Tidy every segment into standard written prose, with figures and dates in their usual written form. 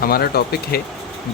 हमारा टॉपिक है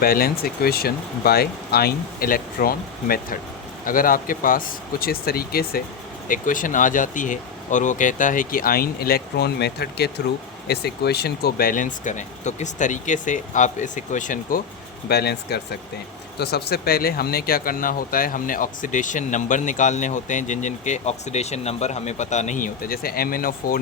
balance equation by आइन इलेक्ट्रॉन मेथड। अगर आपके पास कुछ इस तरीके से इक्वेशन आ जाती है और वो कहता है कि आइन इलेक्ट्रॉन मेथड के थ्रू इस इक्वेशन को बैलेंस करें, तो किस तरीके से आप इस इक्वेशन को बैलेंस कर सकते हैं। तो सबसे पहले हमने क्या करना होता है, हमने ऑक्सीडेशन नंबर निकालने होते हैं जिन के ऑक्सीडेशन नंबर हमें पता नहीं होते। जैसे MnO4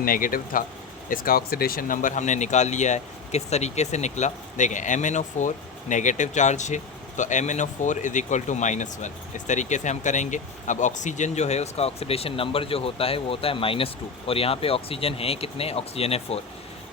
नेगेटिव था, इसका ऑक्सीडेशन नंबर हमने निकाल लिया है। किस तरीके से निकला, देखें MnO4 नेगेटिव चार्ज है तो MnO4 इज़ इक्वल टू -1, इस तरीके से हम करेंगे। अब ऑक्सीजन जो है उसका ऑक्सीडेशन नंबर जो होता है वो होता है -2, और यहाँ पे ऑक्सीजन है कितने, ऑक्सीजन है 4।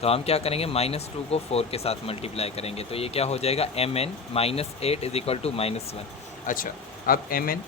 तो हम क्या करेंगे, -2 को 4 के साथ मल्टीप्लाई करेंगे तो ये क्या हो जाएगा, Mn -8 इज़ इक्वल टू -1। अच्छा, अब Mn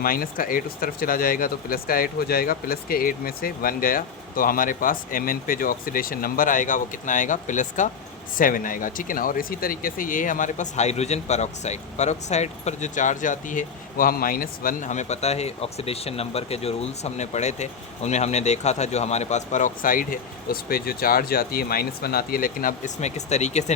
माइनस का 8 उस तरफ चला जाएगा तो प्लस का 8 हो जाएगा, प्लस के 8 में से 1 गया तो हमारे पास Mn पे जो ऑक्सीडेशन नंबर आएगा वो कितना आएगा, प्लस का 7 आएगा, ठीक है ना। और इसी तरीके से ये है हमारे पास हाइड्रोजन परऑक्साइड पर जो चार्ज आती है वो हम -1, हमें पता है ऑक्सीडेशन नंबर के जो रूल्स हमने पढ़े थे उनमें हमने देखा था जो हमारे पास परऑक्साइड है उस पर जो चार्ज आती है -1 आती है। लेकिन अब इसमें किस तरीके से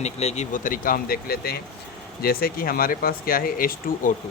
निकलेगी वो तरीका हम देख लेते हैं। जैसे कि हमारे पास क्या है, H2O2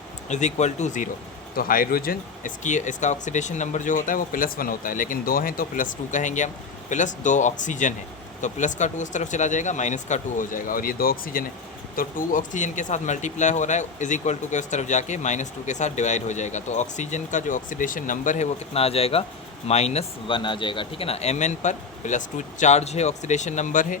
इज़ इक्वल टू 0, तो हाइड्रोजन इसका ऑक्सीडेशन नंबर जो होता है वो +1 होता है, लेकिन 2 हैं तो +2 कहेंगे हम। प्लस 2 ऑक्सीजन है तो प्लस का 2 उस तरफ चला जाएगा, माइनस का 2 हो जाएगा, और ये 2 ऑक्सीजन है तो 2 ऑक्सीजन के साथ मल्टीप्लाई हो रहा है, इज़ इक्वल टू के उस तरफ जाके -2 के साथ डिवाइड हो जाएगा। तो ऑक्सीजन का जो ऑक्सीडेशन नंबर है वो कितना आ जाएगा, -1 आ जाएगा, ठीक है ना। Mn पर +2 चार्ज है, ऑक्सीडेशन नंबर है,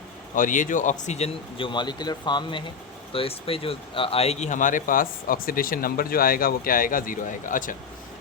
और ये जो ऑक्सीजन जो मॉलिक्यूलर फॉर्म में है तो इस पे जो आएगी हमारे पास ऑक्सीडेशन नंबर जो आएगा वो क्या आएगा, 0 आएगा। अच्छा,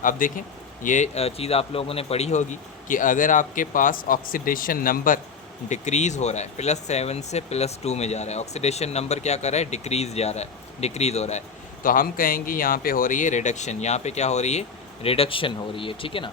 अब देखें ये चीज़ आप लोगों ने पढ़ी होगी कि अगर आपके पास ऑक्सीडेशन नंबर डिक्रीज़ हो रहा है, +7 से +2 में जा रहा है, ऑक्सीडेशन नंबर क्या कर रहा है, डिक्रीज़ हो रहा है, तो हम कहेंगे यहाँ पे हो रही है रिडक्शन। यहाँ पे क्या हो रही है, रिडक्शन हो रही है, ठीक है ना।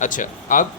अच्छा, अब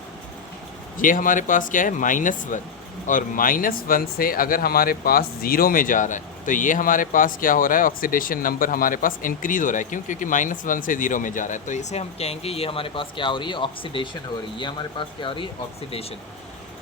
ये हमारे पास क्या है, -1, और -1 से अगर हमारे पास 0 में जा रहा है तो ये हमारे पास क्या हो रहा है, ऑक्सीडेशन नंबर हमारे पास इंक्रीज़ हो रहा है। क्यों, क्योंकि -1 से 0 में जा रहा है, तो इसे हम कहेंगे ये हमारे पास क्या हो रही है, ऑक्सीडेशन हो रही है। ये हमारे पास क्या हो रही है, ऑक्सीडेशन।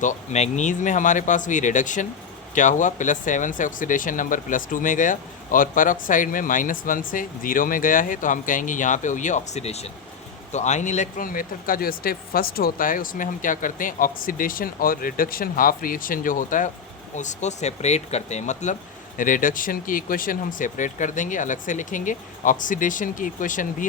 तो मैग्नीज़ में हमारे पास हुई रिडक्शन, क्या हुआ, +7 से ऑक्सीडेशन नंबर +2 में गया, और परऑक्साइड में -1 से 0 में गया है, तो हम कहेंगे यहाँ पे हुई है ऑक्सीडेशन। तो आइन इलेक्ट्रॉन मेथड का जो स्टेप फर्स्ट होता है उसमें हम क्या करते हैं, ऑक्सीडेशन और रिडक्शन हाफ रिएक्शन जो होता है उसको सेपरेट करते हैं। मतलब रिडक्शन की इक्वेशन हम सेपरेट कर देंगे, अलग से लिखेंगे, ऑक्सीडेशन की इक्वेशन भी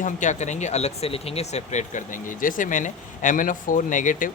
हम क्या करेंगे, अलग से लिखेंगे, सेपरेट कर देंगे। जैसे मैंने MnO4 नेगेटिव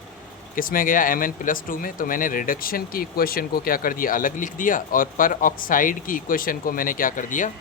किस में गया, Mn+2 में, तो मैंने रिडक्शन की इक्वेशन को क्या कर दिया, अलग लिख दिया, और पर ऑक्साइड की इक्वेशन को मैंने क्या कर दिया,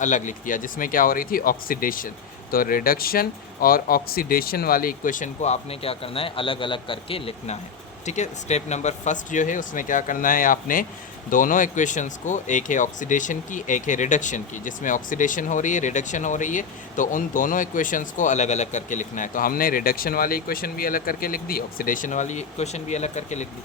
अलग लिख दिया, जिसमें क्या हो रही थी, ऑक्सीडेशन। तो रिडक्शन और ऑक्सीडेशन वाली इक्वेशन को आपने क्या करना है, अलग अलग करके लिखना है, ठीक है। स्टेप नंबर फर्स्ट जो है उसमें क्या करना है, आपने दोनों इक्वेशंस को, एक है ऑक्सीडेशन की एक है रिडक्शन की, जिसमें ऑक्सीडेशन हो रही है रिडक्शन हो रही है, तो उन दोनों इक्वेशंस को अलग अलग करके लिखना है। तो हमने रिडक्शन वाली इक्वेशन भी अलग करके लिख दी, ऑक्सीडेशन वाली इक्वेशन भी अलग करके लिख दी।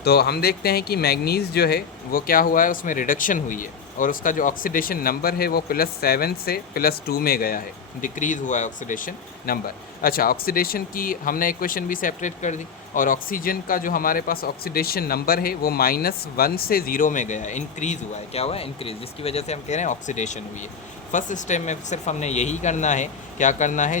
तो हम देखते हैं कि मैग्नीज़ जो है वो क्या हुआ है, उसमें रिडक्शन हुई है, और उसका जो ऑक्सीडेशन नंबर है वो +7 से +2 में गया है, डिक्रीज़ हुआ है ऑक्सीडेशन नंबर। अच्छा, ऑक्सीडेशन की हमने इक्वेशन भी सेपरेट कर दी, और ऑक्सीजन का जो हमारे पास ऑक्सीडेशन नंबर है वो -1 से 0 में गया है, इंक्रीज़ हुआ है, क्या हुआ है, इंक्रीज़, जिसकी वजह से हम कह रहे हैं ऑक्सीडेशन हुई है। फर्स्ट स्टेप में सिर्फ हमने यही करना है, क्या करना है,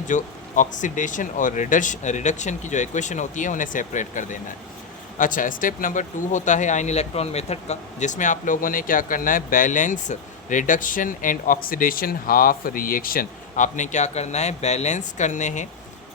जो ऑक्सीडेशन और रिडक्शन की जो इक्वेशन होती है उन्हें सेपरेट कर देना है। अच्छा, स्टेप नंबर 2 होता है आइन इलेक्ट्रॉन मेथड का, जिसमें आप लोगों ने क्या करना है, balance reduction and oxidation half reaction. आपने क्या करना है, बैलेंस करने हैं।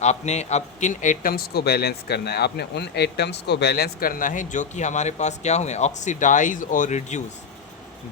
आपने अब किन एटम्स को बैलेंस करना है, आपने उन एटम्स को बैलेंस करना है जो कि हमारे पास क्या हुए, ऑक्सीडाइज और reduce.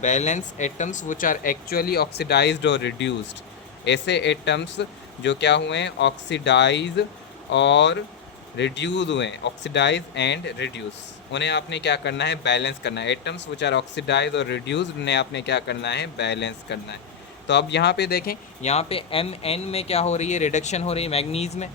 Balance atoms which are actually oxidised और रिड्यूस्ड, ऐसे एटम्स जो क्या हुए हैं, ऑक्सीडाइज और रिड्यूस हुए, ऑक्सीडाइज एंड रिड्यूस, उन्हें आपने क्या करना है, बैलेंस करना है। एटम्स विच आर ऑक्सीडाइज और रिड्यूस, उन्हें आपने क्या करना है, बैलेंस करना है। तो अब यहाँ पे देखें, यहाँ पे Mn में क्या हो रही है, रिडक्शन हो रही है मैग्नीज़ में,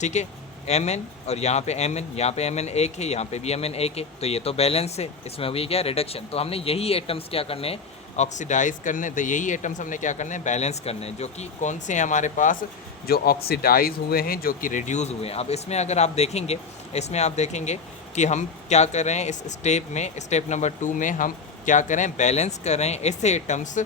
ठीक है, Mn, और यहाँ पे Mn, यहाँ पे Mn एक है, यहाँ पे भी Mn एक है, तो ये तो बैलेंस है, इसमें हुई क्या, रिडक्शन। तो हमने यही एटम्स क्या करने हैं, ऑक्सीडाइज करने, तो यही एटम्स हमने क्या करने हैं, बैलेंस करने हैं, जो कि कौन से हैं हमारे पास, जो ऑक्सीडाइज हुए हैं, जो कि रिड्यूस हुए हैं। अब इसमें अगर आप देखेंगे, इसमें आप देखेंगे कि हम क्या कर रहे हैं इस स्टेप में, स्टेप नंबर 2 में हम क्या करें, बैलेंस कर रहे हैं ऐसे एटम्स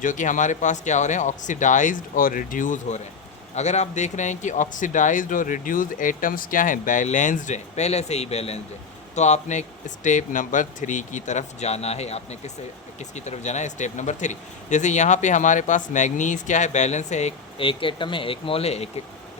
जो कि हमारे पास क्या हो रहे हैं, ऑक्सीडाइज्ड और रिड्यूस हो रहे हैं। अगर आप देख रहे हैं कि ऑक्सीडाइज्ड और रिड्यूस एटम्स क्या हैं, बैलेंस्ड हैं, पहले से ही बैलेंस्ड है, तो आपने स्टेप नंबर 3 की तरफ जाना है। आपने किसकी तरफ जाना है, स्टेप नंबर 3। जैसे यहाँ पे हमारे पास मैग्नीज क्या है, बैलेंस है, एक एटम है, एक मोल है,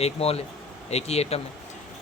एक मोल है, एक ही एटम है।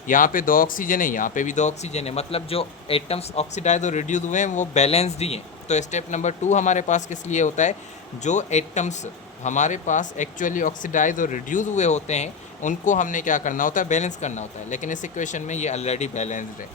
यहाँ पे 2 ऑक्सीजन है, यहाँ पे भी 2 ऑक्सीजन है, मतलब जो एटम्स ऑक्सीडाइज और रिड्यूस हुए हैं वो बैलेंस्ड ही हैं। तो स्टेप नंबर 2 हमारे पास किस लिए होता है, जो एटम्स हमारे पास एक्चुअली ऑक्सीडाइज और रिड्यूस हुए होते हैं उनको हमने क्या करना होता है, बैलेंस करना होता है, लेकिन इस इक्वेशन में ये ऑलरेडी बैलेंस्ड है।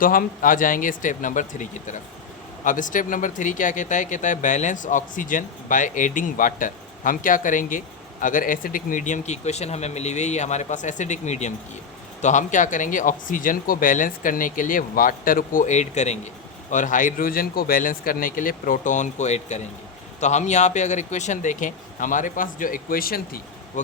तो हम आ जाएंगे स्टेप नंबर 3 की तरफ। अब स्टेप नंबर 3 क्या कहता है balance oxygen by adding water. हम क्या करेंगे, अगर एसिडिक मीडियम की इक्वेशन हमें मिली हुई है, ये हमारे पास एसिडिक मीडियम की है, तो हम क्या करेंगे, ऑक्सीजन को बैलेंस करने के लिए वाटर को ऐड करेंगे और हाइड्रोजन को बैलेंस करने के लिए प्रोटॉन को ऐड करेंगे। तो हम यहाँ पे अगर इक्वेशन देखें, हमारे पास जो इक्वेशन थी वो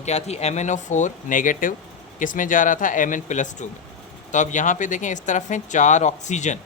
क्या थी, MnO4 नेगेटिव किस में जा रहा था, Mn+2 में। तो अब यहाँ पे देखें, इस तरफ हैं 4 ऑक्सीजन,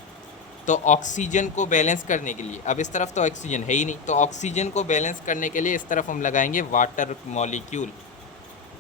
तो ऑक्सीजन को बैलेंस करने के लिए, अब इस तरफ तो ऑक्सीजन है ही नहीं, तो ऑक्सीजन को बैलेंस करने के लिए इस तरफ हम लगाएंगे वाटर मॉलिक्यूल।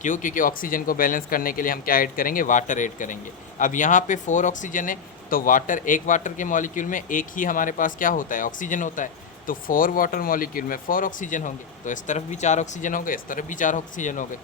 क्यों, क्योंकि ऑक्सीजन को बैलेंस करने के लिए हम क्या ऐड करेंगे, वाटर ऐड करेंगे। अब यहाँ पे 4 ऑक्सीजन है, तो एक वाटर के मॉलिक्यूल में एक ही हमारे पास क्या होता है, ऑक्सीजन होता है, तो 4 वाटर मॉलिक्यूल में 4 ऑक्सीजन होंगे, तो इस तरफ भी 4 ऑक्सीजन हो गए, इस तरफ भी 4 ऑक्सीजन हो गए।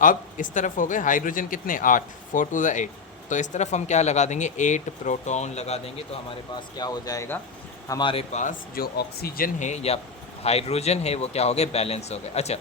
अब इस तरफ हो गए हाइड्रोजन कितने, 8, 4 टू द 8, तो इस तरफ हम क्या लगा देंगे, 8 प्रोटॉन लगा देंगे। तो हमारे पास क्या हो जाएगा, हमारे पास जो ऑक्सीजन है या हाइड्रोजन है वो क्या हो गए, बैलेंस हो गए। अच्छा,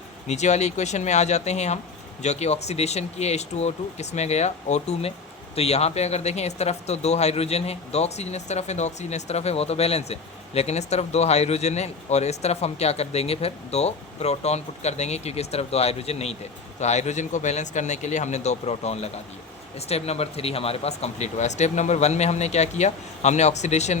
नीचे वाली इक्वेशन में आ जाते हैं हम, जो कि ऑक्सीडेशन की है, H2O2 किस में गया, O2 में। तो यहाँ पे अगर देखें, इस तरफ तो 2 हाइड्रोजन है, 2 ऑक्सीजन इस तरफ है, 2 ऑक्सीजन इस तरफ है, वो तो बैलेंस है, लेकिन इस तरफ 2 हाइड्रोजन है और इस तरफ हम क्या कर देंगे, फिर 2 प्रोटॉन पुट कर देंगे, क्योंकि इस तरफ 2 हाइड्रोजन नहीं थे, तो हाइड्रोजन को बैलेंस करने के लिए हमने 2 प्रोटॉन लगा दिए। स्टेप नंबर 3 हमारे पास कंप्लीट हुआ। स्टेप नंबर 1 में हमने क्या किया, हमने ऑक्सीडेशन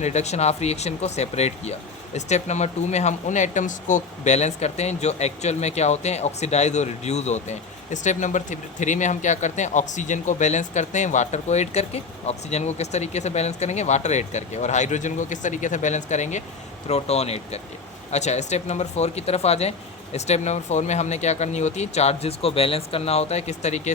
रिडक्शन हाफ रिएक्शन को सेपरेट किया। स्टेप नंबर 2 में हम उन एटम्स को बैलेंस करते हैं जो एक्चुअल में क्या होते हैं, ऑक्सीडाइज और रिड्यूस होते हैं। स्टेप नंबर 3 में हम क्या करते हैं, ऑक्सीजन को बैलेंस करते हैं वाटर को ऐड करके। ऑक्सीजन को किस तरीके से बैलेंस करेंगे, वाटर ऐड करके, और हाइड्रोजन को किस तरीके से बैलेंस करेंगे, प्रोटॉन ऐड करके। अच्छा, स्टेप नंबर 4 की तरफ आ जाएँ। स्टेप नंबर 4 में हमने क्या करनी होती है, चार्जेस को बैलेंस करना होता है। किस तरीके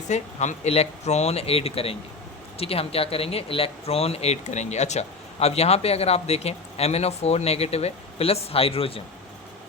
से, हम इलेक्ट्रॉन ऐड करेंगे, ठीक है, हम क्या करेंगे, इलेक्ट्रॉन ऐड करेंगे। अच्छा, अब यहाँ पे अगर आप देखें, MnO4 नेगेटिव है प्लस हाइड्रोजन,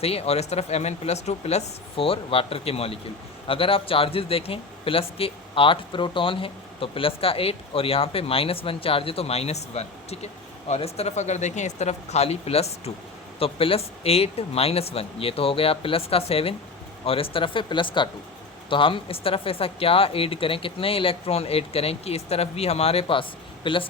सही है, और इस तरफ Mn+2 प्लस 4 वाटर के मॉलिक्यूल। अगर आप चार्जेस देखें, प्लस के 8 प्रोटॉन है तो प्लस का 8, और यहाँ पे -1 चार्ज है तो -1, ठीक है। और इस तरफ अगर देखें, इस तरफ खाली +2, तो +8 -1, ये तो हो गया प्लस का 7, और इस तरफ है प्लस का 2। तो हम इस तरफ ऐसा क्या ऐड करें, कितने इलेक्ट्रॉन ऐड करें कि इस तरफ भी हमारे पास प्लस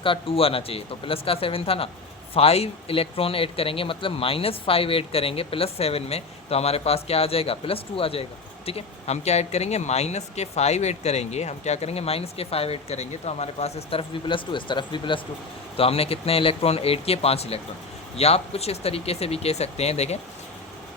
का 2 आना चाहिए। तो प्लस का 7 था ना, 5 इलेक्ट्रॉन ऐड करेंगे, मतलब -5 ऐड करेंगे +7 में, तो हमारे पास क्या आ जाएगा, +2 आ जाएगा, ठीक है। हम क्या ऐड करेंगे, -5 ऐड करेंगे, हम क्या करेंगे, -5 ऐड करेंगे, तो हमारे पास इस तरफ भी +2, इस तरफ भी +2, तो हमने कितने इलेक्ट्रॉन ऐड किए, 5 इलेक्ट्रॉन। या आप कुछ इस तरीके से भी कह सकते हैं, देखें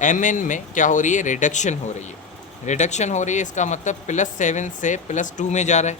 Mn में क्या हो रही है, रिडक्शन हो रही है, रिडक्शन हो रही है, इसका मतलब +7 से +2 में जा रहा है,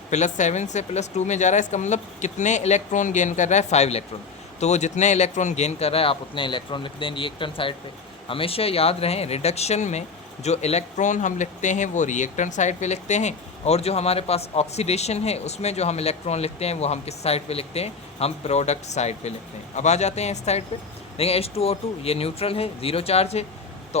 +7 से +2 में जा रहा है, इसका मतलब कितने इलेक्ट्रॉन गेन कर रहा है, 5 इलेक्ट्रॉन। तो वो जितने इलेक्ट्रॉन गेन कर रहा है, आप उतने इलेक्ट्रॉन लिख दें रिएक्टेंट साइड पे। हमेशा याद रहें, रिडक्शन में जो इलेक्ट्रॉन हम लिखते हैं वो रिएक्टेंट साइड पे लिखते हैं, और जो हमारे पास ऑक्सीडेशन है उसमें जो हम इलेक्ट्रॉन लिखते हैं वो हम किस साइड पे लिखते हैं, हम प्रोडक्ट साइड पे लिखते हैं। अब आ जाते हैं इस साइड पे, देखें H2O2 ये न्यूट्रल है, 0 चार्ज है, तो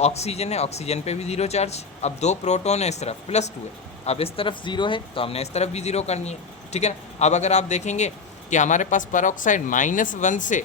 ऑक्सीजन है, ऑक्सीजन पे भी 0 चार्ज। अब 2 प्रोटॉन है, इस तरफ +2 है, अब इस तरफ 0 है तो हमने इस तरफ भी 0 करनी है, ठीक है ना। अब अगर आप देखेंगे कि हमारे पास परऑक्साइड -1 से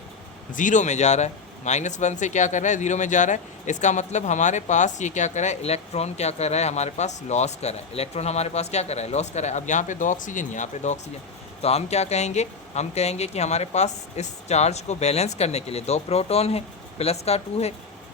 0 में जा रहा है, -1 से क्या कर रहा है, 0 में जा रहा है, इसका मतलब हमारे पास ये क्या कर रहा है, इलेक्ट्रॉन क्या कर रहा है, हमारे पास लॉस कर रहा है, इलेक्ट्रॉन हमारे पास क्या कर रहा है, लॉस कर रहा है। अब यहाँ पे 2 ऑक्सीजन, यहाँ पे 2 ऑक्सीजन, तो हम क्या कहेंगे, हम कहेंगे कि हमारे पास इस चार्ज को बैलेंस करने के लिए 2 प्रोटॉन है, प्लस का 2 है,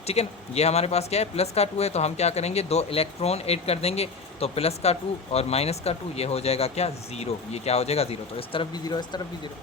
ठीक है ना। ये हमारे पास क्या है, प्लस का 2 है, तो हम क्या करेंगे, 2 इलेक्ट्रॉन ऐड कर देंगे, तो प्लस का 2 और माइनस का 2 ये हो जाएगा क्या, 0, ये क्या हो जाएगा 0, तो इस तरफ भी 0, इस तरफ भी 0।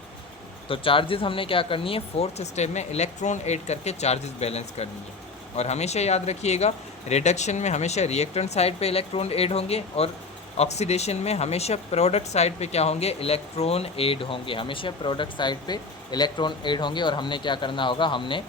तो चार्जेस हमने क्या करनी है, 4th स्टेप में इलेक्ट्रॉन ऐड करके चार्जेस बैलेंस करनी है। और हमेशा याद रखिएगा, रिडक्शन में हमेशा रिएक्टेंट साइड पे इलेक्ट्रॉन ऐड होंगे और ऑक्सीडेशन में हमेशा प्रोडक्ट साइड पे क्या होंगे, इलेक्ट्रॉन ऐड होंगे, हमेशा प्रोडक्ट साइड पे इलेक्ट्रॉन ऐड होंगे। और हमने क्या करना होगा, हमने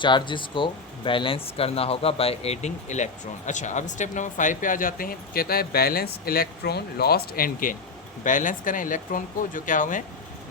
चार्जेस को बैलेंस करना होगा बाय एडिंग इलेक्ट्रॉन। अच्छा, अब स्टेप नंबर 5 पे आ जाते हैं। कहता है balance electron lost and gain. Balance करें इलेक्ट्रॉन को जो क्या हुए,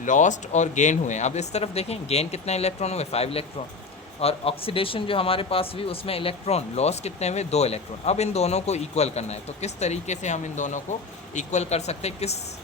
लॉस्ट और गेन हुए। अब इस तरफ देखें, गेन कितना इलेक्ट्रॉन हुए, 5 इलेक्ट्रॉन। और ऑक्सीडेशन जो हमारे पास हुई उसमें इलेक्ट्रॉन लॉस कितने हुए, 2 इलेक्ट्रॉन। अब इन दोनों को इक्वल करना है। तो किस तरीके से हम इन दोनों को इक्वल कर सकते हैं,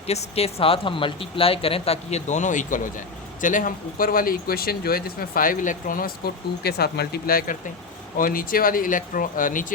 किसके साथ हम मल्टीप्लाई करें ताकि ये दोनों इक्वल हो जाएं। चले हम ऊपर वाली इक्वेशन जो है जिसमें 5 इलेक्ट्रॉन हो, इसको 2 के साथ मल्टीप्लाई करते हैं। और नीचे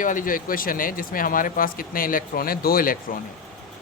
वाली जो इक्वेशन है जिसमें हमारे पास कितने इलेक्ट्रॉन है, 2 इलेक्ट्रॉन है,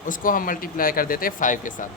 उसको हम मल्टीप्लाई कर देते हैं 5 के साथ।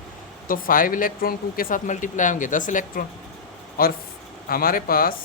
तो 5 इलेक्ट्रॉन 2 के साथ मल्टीप्लाई होंगे 10 इलेक्ट्रॉन। और हमारे पास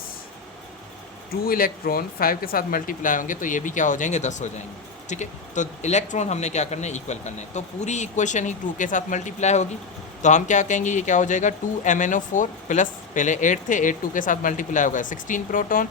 2 इलेक्ट्रॉन 5 के साथ मल्टीप्लाई होंगे तो ये भी क्या हो जाएंगे, 10 हो जाएंगे। ठीक है, तो इलेक्ट्रॉन हमने क्या करना है, इक्वल करना है। तो पूरी इक्वेशन ही 2 के साथ मल्टीप्लाई होगी। तो हम क्या कहेंगे, ये क्या हो जाएगा, 2MnO4 प्लस, पहले 8 थे, 8 2 के साथ मल्टीप्लाई होगा 16 प्रोटॉन,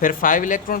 फिर 5 इलेक्ट्रॉन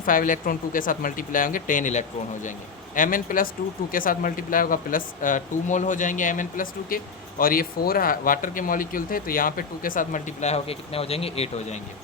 2 के साथ मल्टीप्लाई होंगे 10 इलेक्ट्रॉन हो जाएंगे। Mn+2 2 के साथ मल्टीप्लाई होगा प्लस 2 मोल हो जाएंगे Mn+2 के। और ये 4 वाटर के मॉलिक्यूल थे तो यहाँ पे 2 के साथ मल्टीप्लाई होकर कितने हो जाएंगे, 8 हो जाएंगे।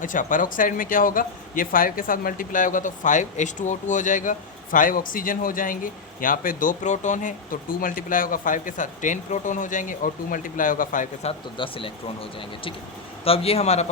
अच्छा, पेरोक्साइड में क्या होगा, ये 5 के साथ मल्टीप्लाई होगा तो 5H2O2 हो जाएगा, 5 ऑक्सीजन हो जाएंगे। यहाँ पे 2 प्रोटॉन है तो 2 मल्टीप्लाई होगा 5 के साथ 10 प्रोटॉन हो जाएंगे, और 2 मल्टीप्लाई होगा 5 के साथ तो 10 इलेक्ट्रॉन हो जाएंगे। ठीक है, तो अब ये हमारा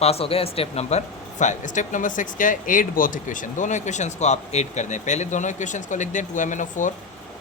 पास हो गया स्टेप नंबर 5। स्टेप नंबर 6 क्या है, ऐड बोथ इक्वेशन। दोनों इक्वेशंस को आप ऐड कर दें। पहले दोनों इक्वेशंस को लिख दें, 2MnO4,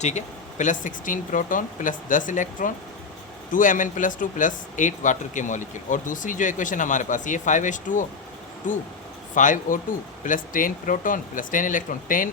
ठीक है, plus 16 proton plus 10 electron, 2Mn+2 plus 8 water के मॉलिक्यूल। और दूसरी जो इक्वेशन हमारे पास ये 5H2O2 5O2 plus 10 proton plus 10 electron. 10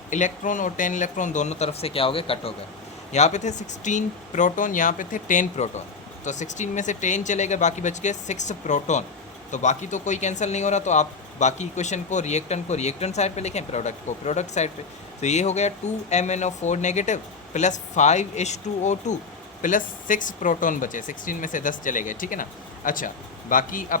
electron और 10 इलेक्ट्रॉन दोनों तरफ से क्या हो गए, कट हो गए। यहाँ पे थे 16 प्रोटॉन, यहाँ पे थे 10 प्रोटॉन, तो 16 में से 10 चले गए, बाकी बच गए 6 प्रोटॉन। तो बाकी तो कोई कैंसिल नहीं हो रहा, तो आप बाकी इक्वेशन को रिएक्टेंट साइड पे लिखें, प्रोडक्ट को प्रोडक्ट साइड पे। तो ये हो गया 2MnO4 negative plus 5H2O2 plus 6 proton बचे, 16 में से 10 चले गए। ठीक है ना। अच्छा, बाकी अब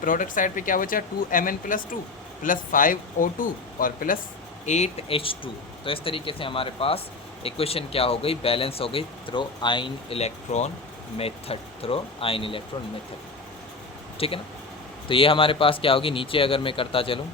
प्रोडक्ट साइड पे क्या बचा, 2Mn+2 प्लस 5O2 और प्लस 8H2। तो इस तरीके से हमारे पास इक्वेशन क्या हो गई, बैलेंस हो गई थ्रो आयन इलेक्ट्रॉन मेथड, ठीक है ना। तो ये हमारे पास क्या होगी, नीचे अगर मैं करता चलूँ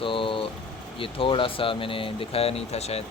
तो ये थोड़ा सा मैंने दिखाया नहीं था शायद,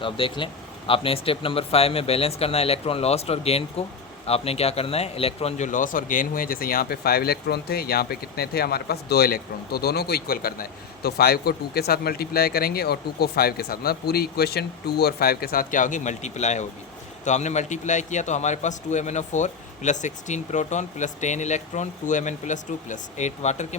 तो अब देख लें। आपने स्टेप नंबर 5 में बैलेंस करना है इलेक्ट्रॉन लॉस्ट और गेन को। आपने क्या करना है, इलेक्ट्रॉन जो लॉस और गेन हुए, जैसे यहाँ पे 5 इलेक्ट्रॉन थे, यहाँ पे कितने थे हमारे पास, 2 इलेक्ट्रॉन, तो दोनों को इक्वल करना है। तो 5 को 2 के साथ मल्टीप्लाई करेंगे और 2 को 5 के साथ, मतलब पूरी इक्वेशन 2 और 5 के साथ क्या होगी, मल्टीप्लाई होगी। तो हमने मल्टीप्लाई किया तो हमारे पास 2MnO4 plus 16 proton plus 10 electron 2Mn+2 plus 8 water के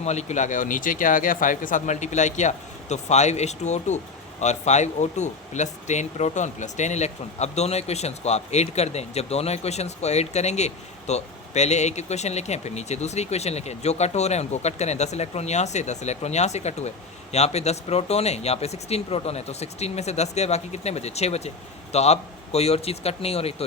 मॉलिक्यूल आ गए। और नीचे क्या आ गया, 5 के साथ मल्टीप्लाई किया तो 5H2O2 और 5O2 plus 10 proton plus 10 electron. अब दोनों इक्वेशंस को आप ऐड कर दें। जब दोनों इक्वेशंस को ऐड करेंगे तो पहले एक इक्वेशन लिखें, फिर नीचे दूसरी इक्वेशन लिखें। जो कट हो रहे हैं उनको कट करें, 10 इलेक्ट्रॉन यहाँ से, 10 इलेक्ट्रॉन यहाँ से कट हुए। यहाँ पे 10 प्रोटॉन है, यहाँ पे 16 प्रोटॉन है, तो 16 में से 10 गए, बाकी कितने बचे, 6 बचे। तो अब कोई और चीज़ कट नहीं हो रही, तो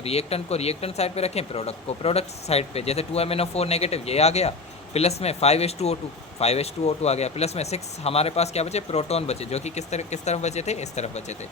रिएक्टेंट को रिएक्टेंट साइड पे रखें, प्रोडक्ट को प्रोडक्ट साइड पे। जैसे 2MnO4 नेगेटिव ये आ गया, प्लस में 5H2O2 आ गया, प्लस में 6 हमारे पास क्या बचे, प्रोटॉन बचे, जो कि किस तरफ बचे थे, इस तरफ बचे थे।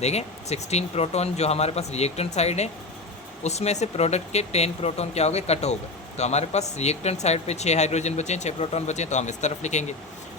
देखें 16 प्रोटॉन जो हमारे पास रिएक्टेंट साइड है, उसमें से प्रोडक्ट के 10 प्रोटॉन क्या हो गए, कट हो गए। तो हमारे पास रिएक्टेंट साइड पे 6 हाइड्रोजन बचे, 6 प्रोटॉन बचे, तो हम इस तरफ लिखेंगे।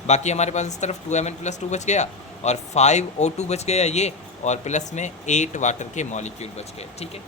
बाकी हमारे पास इस तरफ 2Mn+2 बच गया और 5O2 बच गया ये, और प्लस में 8 वाटर के मॉलिक्यूल बच गए। ठीक है।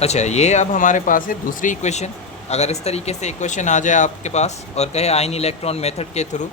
अच्छा, ये अब हमारे पास है दूसरी इक्वेशन। अगर इस तरीके से इक्वेशन आ जाए आपके पास और कहे आयन इलेक्ट्रॉन मेथड के थ्रू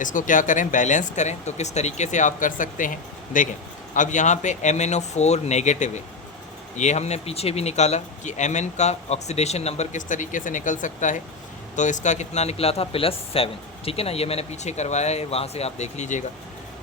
इसको क्या करें, बैलेंस करें, तो किस तरीके से आप कर सकते हैं। देखें, अब यहाँ पे MnO4 नेगेटिव है, ये हमने पीछे भी निकाला कि Mn का ऑक्सीडेशन नंबर किस तरीके से निकल सकता है। तो इसका कितना निकला था, +7। ठीक है ना, ये मैंने पीछे करवाया है, वहाँ से आप देख लीजिएगा।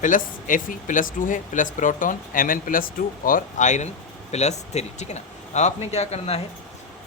प्लस Fe+2 है, प्लस प्रोटॉन Mn+2 और आयरन +3। ठीक है ना। अब आपने क्या करना है,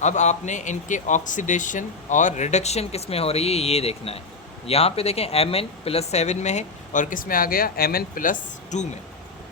अब आपने इनके ऑक्सीडेशन और रिडक्शन किस में हो रही है ये देखना है। यहाँ पे देखें Mn+7 में है और किस में आ गया, Mn+2 में।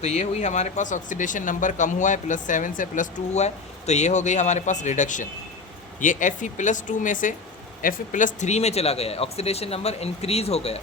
तो ये हुई हमारे पास ऑक्सीडेशन नंबर कम हुआ है, +7 से +2 हुआ है, तो ये हो गई हमारे पास रिडक्शन। ये Fe+2 में से Fe+3 में चला गया है, ऑक्सीडेशन नंबर इंक्रीज़ हो गया,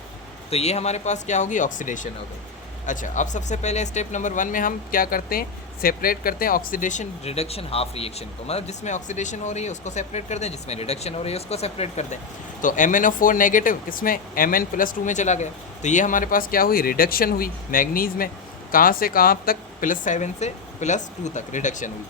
तो ये हमारे पास क्या होगी, ऑक्सीडेशन हो गई। अच्छा, अब सबसे पहले स्टेप नंबर 1 में हम क्या करते हैं, सेपरेट करते हैं ऑक्सीडेशन रिडक्शन हाफ रिएक्शन को, मतलब जिसमें ऑक्सीडेशन हो रही है उसको सेपरेट कर दें, जिसमें रिडक्शन हो रही है उसको सेपरेट कर दें। तो MnO4 नेगेटिव किसमें, Mn+2 में चला गया, तो ये हमारे पास क्या हुई, रिडक्शन हुई मैग्नीज में, कहाँ से कहाँ तक, +7 से +2 तक रिडक्शन हुई।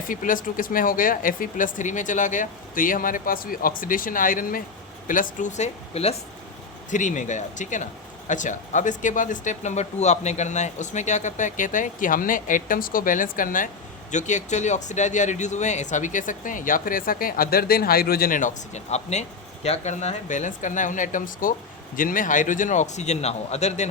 Fe+2 किस में हो गया, Fe+3 में चला गया, तो ये हमारे पास हुई ऑक्सीडेशन आयरन में, +2 से +3 में गया, ठीक है ना। अच्छा, अब इसके बाद स्टेप नंबर 2 आपने करना है, उसमें क्या करता है, कहता है कि हमने एटम्स को बैलेंस करना है जो कि एक्चुअली ऑक्सीडाइज या रिड्यूस हुए हैं, ऐसा भी कह सकते हैं, या फिर ऐसा कहें other than hydrogen and oxygen. आपने क्या करना है, बैलेंस करना है उन एटम्स को जिनमें हाइड्रोजन और ऑक्सीजन ना हो, other than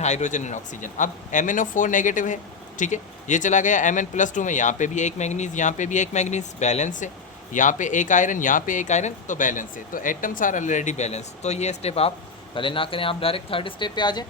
hydrogen and oxygen. अब MnO4 नेगेटिव है, ठीक है, ये चला गया Mn+2 में, यहाँ पे भी एक मैग्नीज, यहाँ पे भी एक मैग्नीज, बैलेंस है, यहाँ पे एक आयरन, यहाँ पे एक आयरन, तो बैलेंस है, तो एटम्स आर ऑलरेडी बैलेंस। तो ये स्टेप आप पहले ना करें, आप डायरेक्ट थर्ड स्टेप पे आ जाए।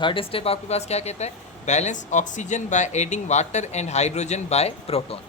थर्ड स्टेप आपके पास क्या कहता है, balance oxygen by adding water and hydrogen bye proton.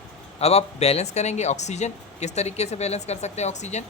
अब आप बैलेंस करेंगे ऑक्सीजन, किस तरीके से बैलेंस कर सकते हैं ऑक्सीजन,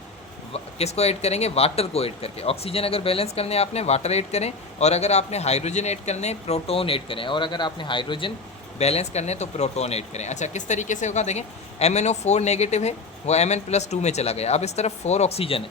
किसको ऐड करेंगे, वाटर को ऐड करके। ऑक्सीजन अगर बैलेंस करने हैं आपने, वाटर ऐड करें, और अगर आपने हाइड्रोजन ऐड करने हैं, प्रोटॉन ऐड करें, और अगर आपने हाइड्रोजन बैलेंस करने तो प्रोटॉन ऐड करें। अच्छा, किस तरीके से होगा देखें, MnO4 नेगेटिव है, वो Mn+2 में चला गया, अब इस तरफ 4 ऑक्सीजन है,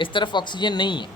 इस तरफ ऑक्सीजन नहीं है,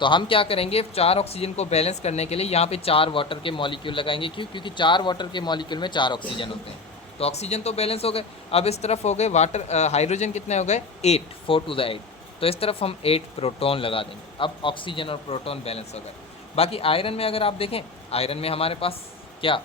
तो हम क्या करेंगे, 4 ऑक्सीजन को बैलेंस करने के लिए यहाँ पे 4 वाटर के मॉलिक्यूल लगाएंगे। क्यों, क्योंकि 4 वाटर के मॉलिक्यूल में 4 ऑक्सीजन होते हैं, तो ऑक्सीजन तो बैलेंस हो गए। अब इस तरफ हो गए वाटर, हाइड्रोजन कितने हो गए, 8, 4 to the 8, तो इस तरफ हम 8 प्रोटॉन लगा देंगे। अब ऑक्सीजन और प्रोटॉन बैलेंस हो गए। बाकी आयरन में अगर आप देखें, आयरन में हमारे पास क्या,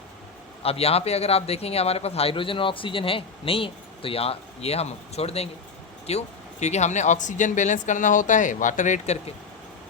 अब यहाँ पे अगर आप देखेंगे हमारे पास हाइड्रोजन और ऑक्सीजन है नहीं है, तो यहाँ ये हम छोड़ देंगे। क्यों, क्योंकि हमने ऑक्सीजन बैलेंस करना होता है वाटर ऐड करके,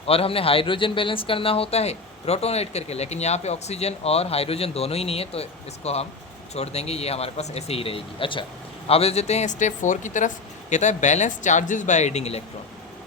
और हमने हाइड्रोजन बैलेंस करना होता है प्रोटॉन ऐड करके, लेकिन यहाँ पे ऑक्सीजन और हाइड्रोजन दोनों ही नहीं है, तो इसको हम छोड़ देंगे, ये हमारे पास ऐसे ही रहेगी। अच्छा, अब देते हैं स्टेप 4 की तरफ, कहता है balance charges by adding electron,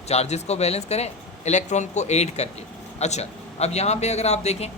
charges को बैलेंस करें इलेक्ट्रॉन को ऐड करके। अच्छा, अब यहाँ पे अगर आप देखें,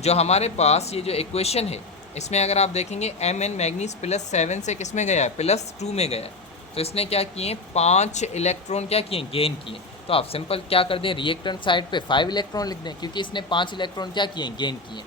जो हमारे पास ये जो इक्वेशन है, इसमें अगर आप देखेंगे Mn मैग्नीज +7 से किस में गया है, +2 में गया है, तो इसने क्या किए, 5 इलेक्ट्रॉन क्या किए, गेन किए। तो आप सिंपल क्या कर दें, रिएक्टेंट साइड पे 5 इलेक्ट्रॉन लिख दें, क्योंकि इसने 5 इलेक्ट्रॉन क्या किए, गेन किए।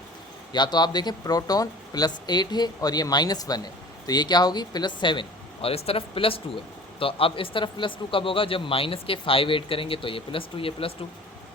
या तो आप देखें प्रोटॉन +8 है और ये -1 है, तो ये क्या होगी, +7, और इस तरफ +2 है, तो अब इस तरफ +2 कब होगा, जब -5 ऐड करेंगे, तो ये +2, ये +2,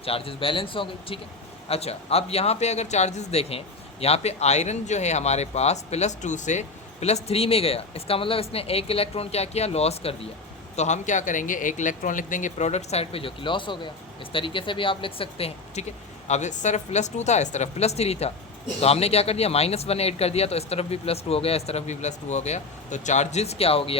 चार्जेस बैलेंस हो गए, ठीक है। अच्छा, अब यहाँ पे अगर चार्जेस देखें, यहाँ पे आयरन जो है हमारे पास +2 से +3 में गया, इसका मतलब इसने एक इलेक्ट्रॉन क्या किया, लॉस कर दिया, तो हम क्या करेंगे, एक इलेक्ट्रॉन लिख देंगे प्रोडक्ट साइड पे, जो कि लॉस हो गया। इस तरीके से भी आप लिख सकते हैं, ठीक है। अब इस तरफ +2 था, इस तरफ +3 था, तो हमने क्या कर दिया, -1 ऐड कर दिया, तो इस तरफ भी +2 हो गया, इस तरफ भी +2 हो गया, तो चार्जेस क्या हो गई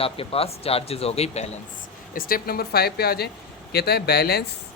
आपके पास, चार्जेस हो गई बैलेंस। स्टेप नंबर 5 पे आ जाए, कहता है बैलेंस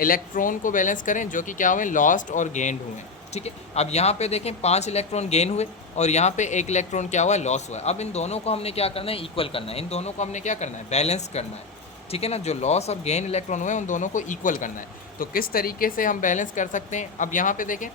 इलेक्ट्रॉन को बैलेंस करें जो कि क्या हुए, लॉस्ट और गेंड हुए, ठीक है। अब यहाँ पे देखें 5 इलेक्ट्रॉन गेन हुए और यहाँ पे 1 इलेक्ट्रॉन क्या हुआ है, लॉस हुआ है। अब इन दोनों को हमने क्या करना है, इक्वल करना है, इन दोनों को हमने क्या करना है, बैलेंस करना है, ठीक है ना। जो लॉस और गेन इलेक्ट्रॉन हुए उन दोनों को इक्वल करना है। तो किस तरीके से हम बैलेंस कर सकते हैं, अब यहाँ पे देखें,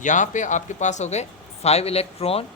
यहाँ पे आपके पास हो गए 5 इलेक्ट्रॉन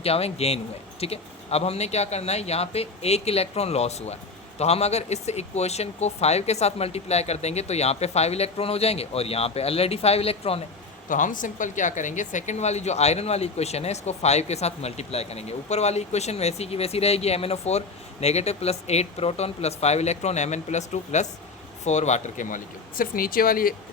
क्या हुए, गेन हुए, ठीक है। अब हमने क्या करना है, यहाँ पे 1 इलेक्ट्रॉन लॉस हुआ है, तो हम अगर इस इक्वेशन को 5 के साथ मल्टीप्लाई कर देंगे तो यहाँ पे 5 इलेक्ट्रॉन हो जाएंगे, और यहाँ पे ऑलरेडी 5 इलेक्ट्रॉन है, तो हम सिंपल क्या करेंगे, सेकंड वाली जो आयरन वाली इक्वेशन है इसको 5 के साथ मल्टीप्लाई करेंगे। ऊपर वाली इक्वेशन वैसी की वैसी रहेगी, MnO4 negative +8 proton +5 electron, Mn+2 +4 water के मॉलिक्यूल। सिर्फ नीचे वाली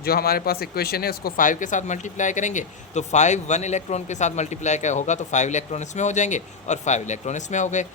जो हमारे पास इक्वेशन है उसको 5 के साथ मल्टीप्लाई करेंगे, तो 5 1 इलेक्ट्रॉन के साथ मल्टीप्लाई होगा, तो 5 इलेक्ट्रॉन इसमें हो जाएंगे और 5 इलेक्ट्रॉन इसमें हो गए,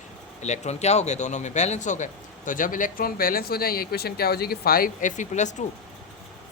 इलेक्ट्रॉन क्या हो गए, दोनों में बैलेंस हो गए। तो जब इलेक्ट्रॉन बैलेंस हो जाए, ये इक्वेशन क्या हो जाएगी, 5Fe+2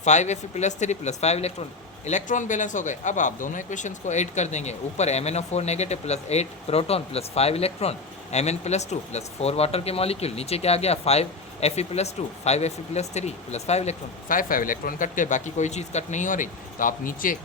5Fe+3 +5 इलेक्ट्रॉन बैलेंस हो गए। अब आप दोनों इक्वेशंस को ऐड कर देंगे, ऊपर MnO4 negative +8 proton +5 electron, Mn+2 +4 water के मॉलिक्यूल, नीचे क्या आ गया 5Fe+2 5Fe+3 +5 electron, 5 electron cut गए, बाकी कोई चीज़ कट नहीं हो रही, तो आप नीचे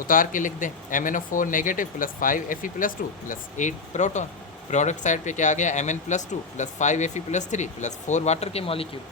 उतार के लिख दें MnO4 negative +5Fe+2 +8 proton, product side पे क्या आ गया, Mn+2 +5Fe+3 +4 वाटर के मॉलिक्यूल।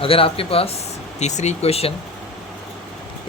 अगर आपके पास तीसरी इक्वेशन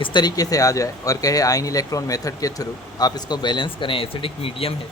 इस तरीके से आ जाए और कहे आयन इलेक्ट्रॉन मेथड के थ्रू आप इसको बैलेंस करें, एसिडिक मीडियम है,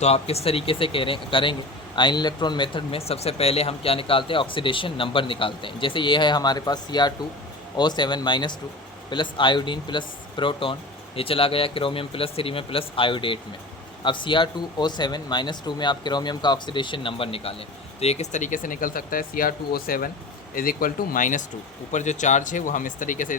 तो आप किस तरीके से करेंगे। आयन इलेक्ट्रॉन मेथड में सबसे पहले हम क्या निकालते हैं, ऑक्सीडेशन नंबर निकालते हैं। जैसे ये है हमारे पास Cr2O7-2, plus iodine plus proton, ये चला गया क्रोमियम +3 में प्लस आयोडेट में। अब Cr2O7 -2 में आप क्रोमियम का ऑक्सीडेशन नंबर निकालें तो ये किस तरीके से निकल सकता है, Cr2O7 = -2, ऊपर जो चार्ज है वो हम इस तरीके से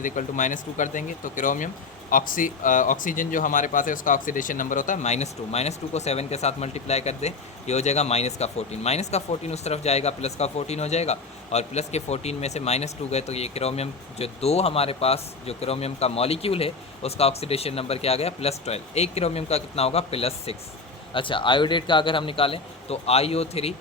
=-2 कर देंगे तो क्रोमियम ऑक्सीजन जो हमारे पास है उसका ऑक्सीडेशन नंबर होता है -2, -2 को 7 के साथ मल्टीप्लाई कर दे, ये हो जाएगा -14 उस तरफ जाएगा, +14 हो जाएगा और प्लस के 14 में से -2 गए तो ये क्रोमियम जो 2 हमारे पास जो क्रोमियम का मॉलिक्यूल है उसका ऑक्सीडेशन नंबर क्या आ गया, +12, एक क्रोमियम का कितना होगा, +6। अच्छा, आयोडेट का अगर हम निकालें तो IO3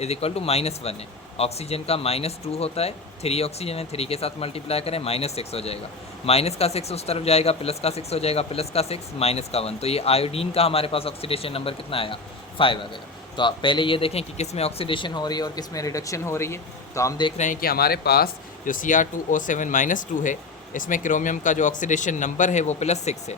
= -1 है, ऑक्सीजन का -2 होता है, 3 ऑक्सीजन है, 3 के साथ मल्टीप्लाई करें -6 हो जाएगा, माइनस का 6 उस तरफ जाएगा, प्लस का 6 हो जाएगा, प्लस का 6 माइनस का 1, तो ये आयोडीन का हमारे पास ऑक्सीडेशन नंबर कितना आया, 5 आ गया। तो आप पहले ये देखें कि किस में ऑक्सीडेशन हो रही है और किस में रिडक्शन हो रही है। तो हम देख रहे हैं कि हमारे पास जो Cr2O7 -2 है इसमें क्रोमियम का जो ऑक्सीडेशन नंबर है वो +6 है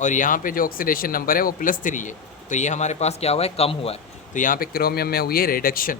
और यहाँ पे जो ऑक्सीडेशन नंबर है वो +3 है, तो ये हमारे पास क्या हुआ है, कम हुआ है। तो यहाँ पे क्रोमियम में हुई है रिडक्शन।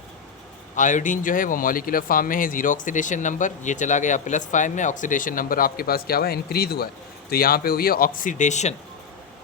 आयोडीन जो है वो मॉलिक्यूलर फॉर्म में है, 0 ऑक्सीडेशन नंबर, ये चला गया +5 में, ऑक्सीडेशन नंबर आपके पास क्या हुआ है, इंक्रीज हुआ है, तो यहाँ पे हुई है ऑक्सीडेशन।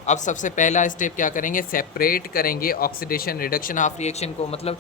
अब सबसे पहला स्टेप क्या करेंगे, सेपरेट करेंगे ऑक्सीडेशन रिडक्शन हाफ रिएक्शन को, मतलब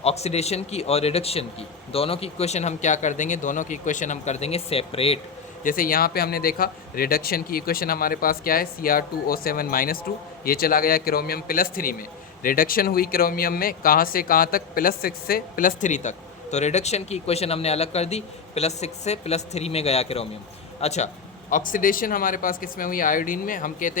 ऑक्सीडेशन की और रिडक्शन की दोनों की इक्वेशन हम क्या कर देंगे, दोनों की इक्वेशन हम कर देंगे सेपरेट। जैसे यहाँ पे हमने देखा रिडक्शन की इक्वेशन हमारे पास क्या है, Cr2O7 -2, ये चला गया क्रोमियम +3 में, रिडक्शन हुई क्रोमियम में कहाँ से कहाँ तक, +6 से +3 तक, तो रिडक्शन की इक्वेशन हमने अलग कर दी, +6 से +3 में गया क्रोमियम। अच्छा, ऑक्सीडेशन हमारे पास किस में हुई, आयोडीन में। हम कहते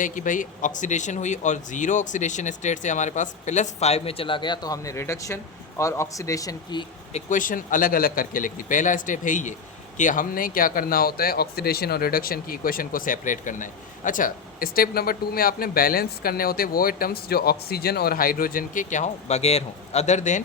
हैं कि भाई ऑक्सीडेशन हुई और 0 ऑक्सीडेशन स्टेट से हमारे पास +5 में चला गया, तो हमने रिडक्शन और ऑक्सीडेशन की इक्वेशन अलग अलग करके लिख दी। पहला स्टेप है ये कि हमने क्या करना होता है, ऑक्सीडेशन और रिडक्शन की इक्वेशन को सेपरेट करना है। अच्छा, स्टेप नंबर 2 में आपने बैलेंस करने होते हैं वो एटम्स जो ऑक्सीजन और हाइड्रोजन के क्या हों, बगैर हों, other than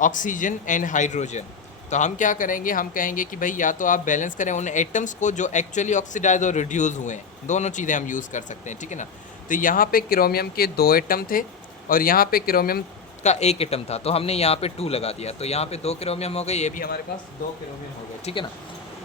oxygen and hydrogen. तो हम क्या करेंगे, हम कहेंगे कि भाई या तो आप बैलेंस करें उन एटम्स को जो एक्चुअली ऑक्सीडाइज और रिड्यूस हुए हैं, दोनों चीज़ें हम यूज़ कर सकते हैं, ठीक है ना। तो यहाँ पे क्रोमियम के 2 एटम थे और यहाँ पे क्रोमियम का 1 एटम था, तो हमने यहाँ पे 2 लगा दिया, तो यहाँ पे 2 क्रोमियम हो गए, ये भी हमारे पास 2 क्रोमियम हो गए, ठीक है ना।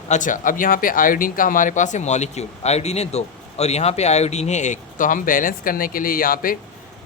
अच्छा, अब यहाँ पे आयोडीन का हमारे पास है मॉलिक्यूल, आयोडीन है 2 और यहाँ पे आयोडीन है 1, तो हम बैलेंस करने के लिए यहाँ पे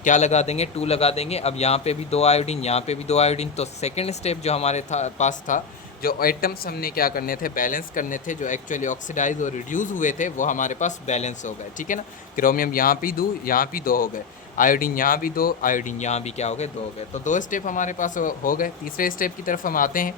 क्या लगा देंगे, 2 लगा देंगे। अब यहाँ पे भी 2 आयोडीन, यहाँ पे भी 2 आयोडीन, तो सेकंड स्टेप जो हमारे पास था, जो एटम्स हमने क्या करने थे, बैलेंस करने थे, जो एक्चुअली ऑक्सीडाइज और रिड्यूस हुए थे वो हमारे पास बैलेंस हो गए, ठीक है ना। क्रोमियम यहाँ भी 2, यहाँ भी 2 हो गए, आयोडीन यहाँ भी 2, आयोडीन यहाँ भी क्या हो गए, 2 हो गए। तो 2 स्टेप हमारे पास हो गए। तीसरे स्टेप की तरफ हम आते हैं।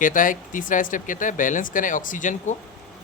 कहता है, तीसरा स्टेप कहता है बैलेंस करें ऑक्सीजन को,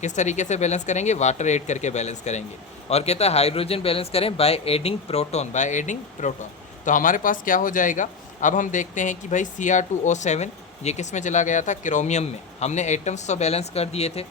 किस तरीके से बैलेंस करेंगे, वाटर ऐड करके बैलेंस करेंगे। और कहता है हाइड्रोजन बैलेंस करें by adding proton, by adding proton. तो हमारे पास क्या हो जाएगा, अब हम देखते हैं कि भाई Cr2O7 ये किस में चला गया था, क्रोमियम में। हमने एटम्स तो बैलेंस कर दिए थे,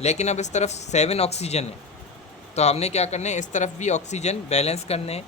लेकिन अब इस तरफ 7 ऑक्सीजन है, तो हमने क्या करना है, इस तरफ भी ऑक्सीजन बैलेंस करने हैं।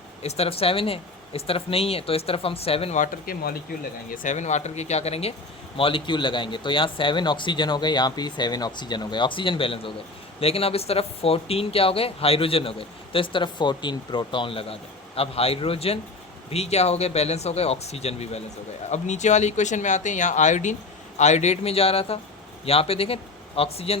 इस तरफ 7 है, इस तरफ नहीं है, तो इस तरफ हम 7 वाटर के मॉलिक्यूल लगाएंगे, 7 वाटर के क्या करेंगे, मॉलिक्यूल लगाएंगे। तो यहाँ 7 ऑक्सीजन हो गए, यहाँ पे 7 ऑक्सीजन हो गए, ऑक्सीजन बैलेंस हो गए। लेकिन अब इस तरफ 14 क्या हो गए, हाइड्रोजन हो गए, तो इस तरफ 14 प्रोटॉन लगा दें। अब हाइड्रोजन भी क्या हो गए, बैलेंस हो गए, ऑक्सीजन भी बैलेंस हो गए। अब नीचे वाली इक्वेशन में आते हैं। यहाँ आयोडीन आयोडेट में जा रहा था, यहाँ पे देखें ऑक्सीजन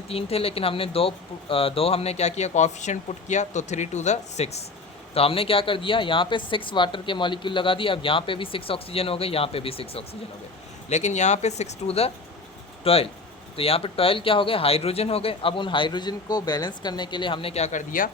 3 थे, लेकिन हमने दो हमने क्या किया, कोएफिशिएंट पुट किया, तो 3 to the 6, तो हमने क्या कर दिया, यहाँ पे 6 वाटर के मॉलिक्यूल लगा दिया। अब यहाँ पे भी 6 ऑक्सीजन हो गए, यहाँ पे भी 6 ऑक्सीजन हो गए, लेकिन यहाँ पे 6 to the 12, तो यहाँ पे 12 क्या हो गए, हाइड्रोजन हो गए। अब उन हाइड्रोजन को बैलेंस करने के लिए हमने क्या कर दिया,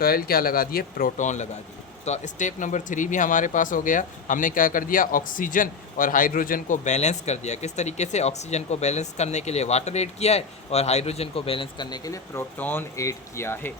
12 क्या लगा दिए, प्रोटॉन लगा दिए। तो स्टेप नंबर 3 भी हमारे पास हो गया। हमने क्या कर दिया, ऑक्सीजन और हाइड्रोजन को बैलेंस कर दिया। किस तरीके से, ऑक्सीजन को बैलेंस करने के लिए वाटर ऐड किया है और हाइड्रोजन को बैलेंस करने के लिए प्रोटॉन ऐड किया है।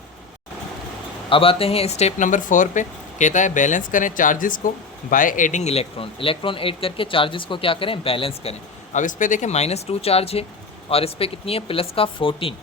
अब आते हैं स्टेप नंबर 4 पे। कहता है बैलेंस करें चार्जेस को by adding electron, electron add करके चार्जेस को क्या करें, बैलेंस करें। अब इस पर देखें -2 चार्ज है और इस पर कितनी है, प्लस का 14,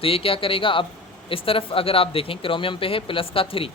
तो ये क्या करेगा, अब इस तरफ अगर आप देखें क्रोमियम पे है प्लस का 3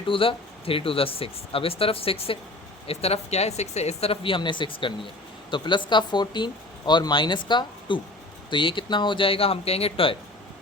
to the 6, अब इस तरफ 6 है, इस तरफ क्या है, 6 है, इस तरफ भी हमने 6 करनी है, तो प्लस का 14 और माइनस का 2, तो ये कितना हो जाएगा, हम कहेंगे 12।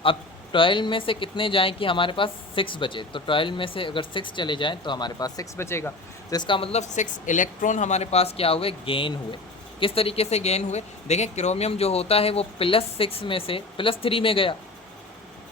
अब 12 में से कितने जाएं कि हमारे पास 6 बचे, तो 12 में से अगर 6 चले जाएं तो हमारे पास 6 बचेगा। तो इसका मतलब 6 इलेक्ट्रॉन हमारे पास क्या हुए, गेन हुए। किस तरीके से गेन हुए, देखें क्रोमियम जो होता है वो +6 में से +3 में गया,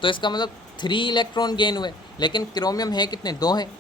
तो इसका मतलब 3 इलेक्ट्रॉन गेन हुए, लेकिन क्रोमियम है कितने, 2 हैं।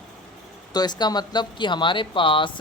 तो इसका मतलब कि हमारे पास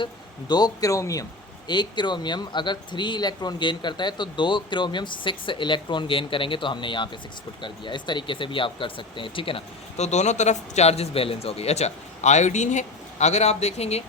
2 क्रोमियम, एक क्रोमियम अगर 3 इलेक्ट्रॉन गेन करता है तो 2 क्रोमियम 6 इलेक्ट्रॉन गेन करेंगे, तो हमने यहाँ पे 6 पुट कर दिया। इस तरीके से भी आप कर सकते हैं, ठीक है ना। तो दोनों तरफ चार्जेस बैलेंस हो गई। अच्छा, आयोडीन है, अगर आप देखेंगे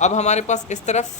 अब हमारे पास इस तरफ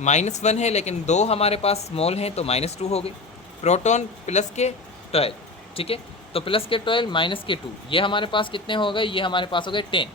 -1 है, लेकिन 2 हमारे पास स्मॉल हैं, तो -2 हो गई। प्रोटॉन प्लस के 12, ठीक है, तो प्लस के 12 माइनस के 2, ये हमारे पास कितने हो गए, ये हमारे पास हो गए 10।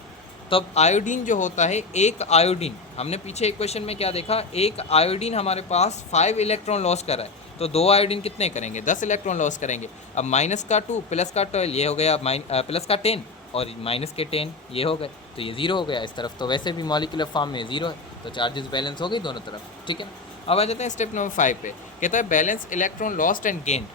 तो अब आयोडीन जो होता है, एक आयोडीन, हमने पीछे एक क्वेश्चन में क्या देखा, एक आयोडीन हमारे पास 5 इलेक्ट्रॉन लॉस कर रहा है, तो 2 आयोडीन कितने करेंगे, 10 इलेक्ट्रॉन लॉस करेंगे। अब माइनस का 2 प्लस का 12, ये हो गया प्लस का 10 और माइनस के 10 ये हो गए, तो ये 0 हो गया इस तरफ। तो वैसे भी मॉलिक्यूलर फॉर्म में 0 है, तो चार्जेस बैलेंस हो गई दोनों तरफ, ठीक है ना। अब आ जाते हैं स्टेप नंबर 5 पे, कहता है balance electron lost and gain.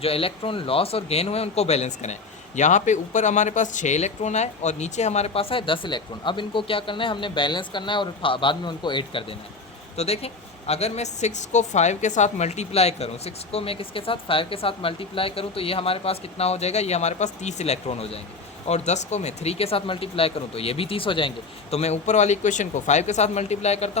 जो इलेक्ट्रॉन लॉस और गेन हुए उनको बैलेंस करें। यहाँ पे ऊपर हमारे पास 6 इलेक्ट्रॉन आए और नीचे हमारे पास है 10 इलेक्ट्रॉन। अब इनको क्या करना है, हमने बैलेंस करना है और बाद में उनको ऐड कर देना है। तो देखें, अगर मैं 6 को 5 के साथ मल्टीप्लाई करूँ, 6 को मैं किसके साथ, 5 के साथ मल्टीप्लाई करूँ, तो ये हमारे पास कितना हो जाएगा, ये हमारे पास 30 इलेक्ट्रॉन हो जाएंगे। और 10 को मैं 3 के साथ मल्टीप्लाई करूँ तो ये भी 30 हो जाएंगे। तो मैं ऊपर वाली इक्वेशन को 5 के साथ मल्टीप्लाई करता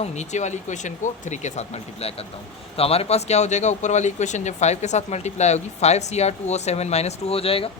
हूँ, नीचे वाली इक्वेशन को 3 के साथ मल्टीप्लाई करता हूँ। तो हमारे पास क्या हो जाएगा, ऊपर वाली इक्वेशन जब 5 के साथ मल्टीप्लाई होगी, 5Cr2O7 -2 हो जाएगा,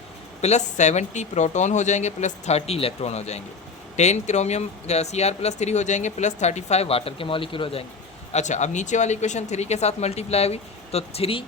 प्लस 70 प्रोटॉन हो जाएंगे, प्लस 30 इलेक्ट्रॉन हो जाएंगे, 10 क्रोमियम Cr+3 हो जाएंगे, प्लस 35 वाटर के मॉलिक्यूल हो जाएंगे। अच्छा, अब नीचे वाली इक्वेशन 3 के साथ मल्टीप्लाई हुई तो 3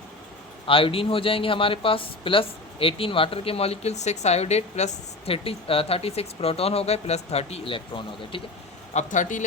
आयोडीन हो जाएंगे हमारे पास, प्लस 18 वाटर के मॉलिक्यूल, 6 आयोडेट, प्लस 36 प्रोटॉन हो गए, प्लस 30 इलेक्ट्रॉन हो गए, ठीक है। अब 30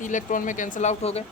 इलेक्ट्रॉन में कैंसिल आउट हो गए।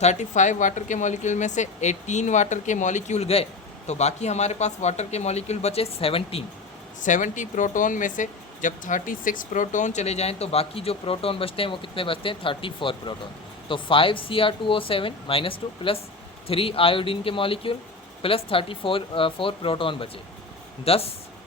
35 वाटर के मॉलिक्यूल में से 18 वाटर के मॉलिक्यूल गए, तो बाकी हमारे पास वाटर के मॉलिक्यूल बचे 70 प्रोटॉन में से जब 36 प्रोटॉन चले जाएँ तो बाकी जो प्रोटॉन बचते हैं वो कितने बचते हैं, 34 प्रोटॉन। तो 5Cr2O7 -2 प्लस 3 आयोडीन के मॉलिक्यूल प्लस 4 प्रोटॉन बचे, 10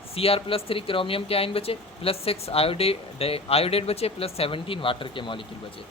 Cr+3 क्रोमियम के आयन बचे, प्लस 6 आयोडेट बचे, प्लस 17 वाटर के मॉलिक्यूल बचे।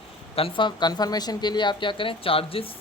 कन्फर्मेशन के लिए आप क्या करें, चार्जेस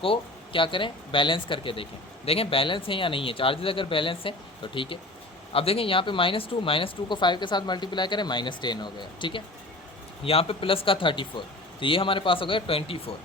को क्या करें, बैलेंस करके देखें बैलेंस है या नहीं है। चार्जेस अगर बैलेंस है तो ठीक है। अब देखें यहाँ पे -2 को 5 के साथ मल्टीप्लाई करें, -10 हो गया, ठीक है। यहाँ पे प्लस का 34, तो ये हमारे पास हो गया 24।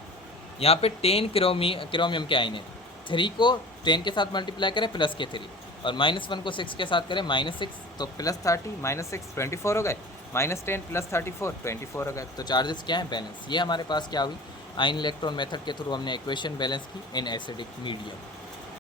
यहाँ पे 10 क्रोमियम के आयन है, 3 को 10 के साथ मल्टीप्लाई करें, प्लस के 3, और -1 को 6 के साथ करें, -6, तो प्लस 30 -6 24 हो गए, -10 प्लस 34 24 हो गए। तो चार्जेस क्या है, बैलेंस। ये हमारे पास क्या हुई, आयन इलेक्ट्रॉन मेथड के थ्रू हमने इक्वेशन बैलेंस की इन एसिडिक मीडियम।